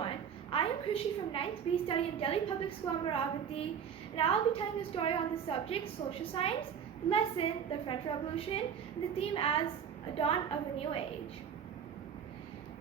everyone. I am Krishi from 9th B studying in Delhi Public School, Amaravati, and I will be telling a story on the subject social science, the lesson, the French Revolution, and the theme as a dawn of a new age.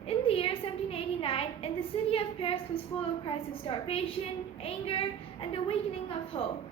In the year 1789, in the city of Paris was full of cries of starvation, anger, and awakening of hope.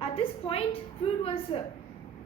At this point, food was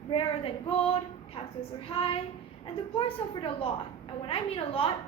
rarer than gold, taxes were high, and the poor suffered a lot. And when I mean a lot,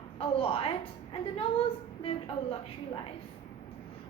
and the nobles lived a luxury life.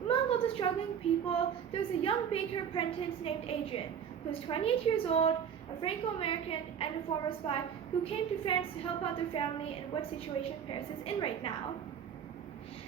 Among all the struggling people, there was a young baker apprentice named Adrian, who was 28 years old, a Franco-American, and a former spy who came to France to help out their family in what situation Paris is in right now.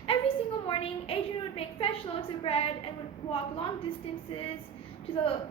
Every single morning, Adrian would make fresh loaves of bread and would walk long distances to the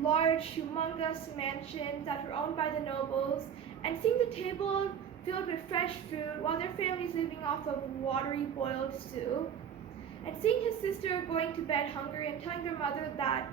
large, humongous mansions that were owned by the nobles, and seeing the table filled with fresh food while their families living off of watery boiled soup, and seeing his sister going to bed hungry and telling their mother that,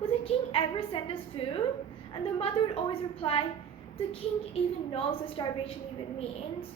"Will the king ever send us food?" And the mother would always reply, "The king even knows what starvation even means."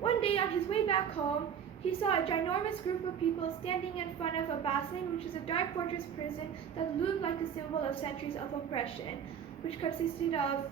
One day on his way back home, he saw a ginormous group of people standing in front of a bastion, which is a dark fortress prison that loomed like a symbol of centuries of oppression, which consisted of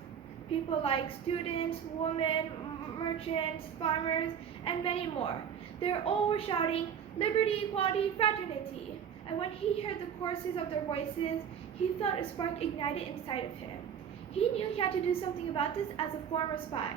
people like students, women, merchants, farmers, and many more. They all were shouting, "Liberty, equality, fraternity." And when he heard the choruses of their voices, he felt a spark ignited inside of him. He knew he had to do something about this as a former spy.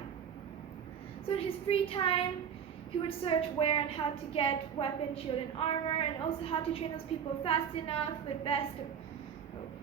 So in his free time, he would search where and how to get weapon, shield, and armor, and also how to train those people fast enough with best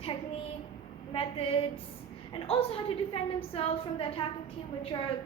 technique, methods, and also how to defend themselves from the attacking team, which are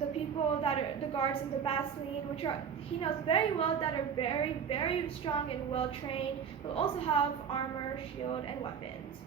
the people that are the guards in the bastion, which are, he knows very well, that are very, very strong and well trained, but also have armor, shield, and weapons.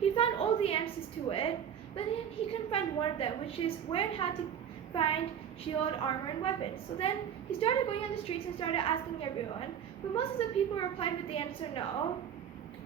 He found all the answers to it, but then he couldn't find one of them, which is where and how to find shield, armor, and weapons. So then he started going on the streets and started asking everyone, but most of the people replied with the answer no.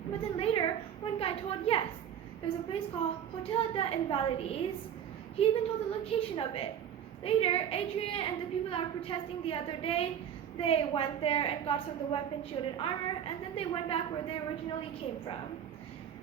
But then later, one guy told yes. There's a place called Hotel des Invalides. He even told the location of it. Later, Adrian and the people that were protesting the other day, they went there and got some of the weapons, shield, and armor, and then they went back where they originally came from.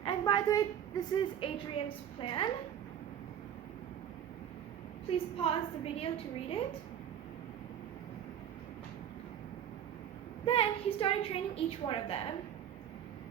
And by the way, this is Adrian's plan. Please pause the video to read it. Then he started training each one of them.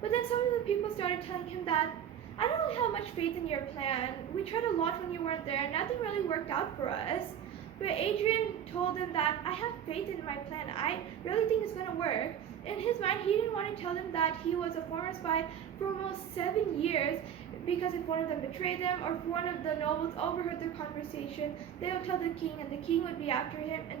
But then some of the people started telling him that, "I don't really have much faith in your plan. We tried a lot when you weren't there. Nothing really worked out for us." But Adrian told them that, "I have faith in my plan. I really think it's going to work." In his mind, he didn't want to tell them that he was a former spy for almost 7 years, because if one of them betrayed them or if one of the nobles overheard their conversation, they would tell the king and the king would be after him, and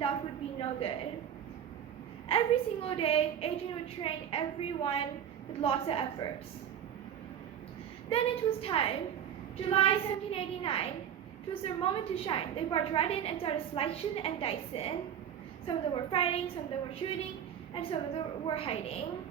that would be no good. Every single day, Adrian would train everyone with lots of efforts. Then it was time, July 1789. It was their moment to shine. They barged right in and started slicing and dicing. Some of them were fighting, some of them were shooting, and some of them were hiding.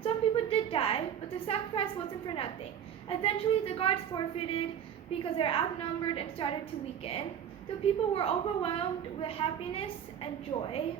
Some people did die, but the sacrifice wasn't for nothing. Eventually, the guards forfeited because they were outnumbered and started to weaken. The people were overwhelmed with happiness and joy,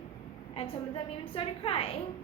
and some of them even started crying.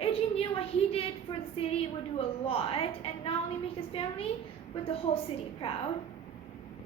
Adrian knew what he did for the city would do a lot, and not only make his family, but the whole city proud.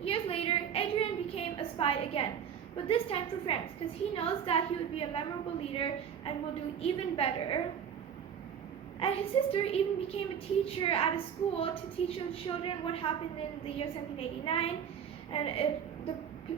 Years later, Adrian became a spy again, but this time for France, because he knows that he would be a memorable leader and will do even better. And his sister even became a teacher at a school to teach the children what happened in the year 1789, and the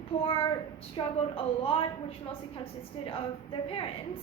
poor struggled a lot, which mostly consisted of their parents.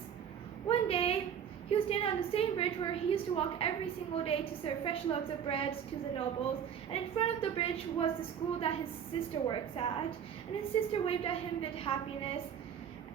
One day, he was standing on the same bridge where he used to walk every single day to serve fresh loaves of bread to the nobles, and in front of the bridge was the school that his sister works at, and his sister waved at him with happiness.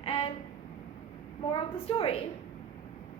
And moral of the story,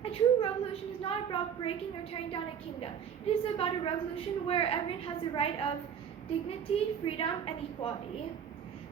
a true revolution is not about breaking or tearing down a kingdom. It is about a revolution where everyone has the right of dignity, freedom, and equality.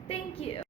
Thank you.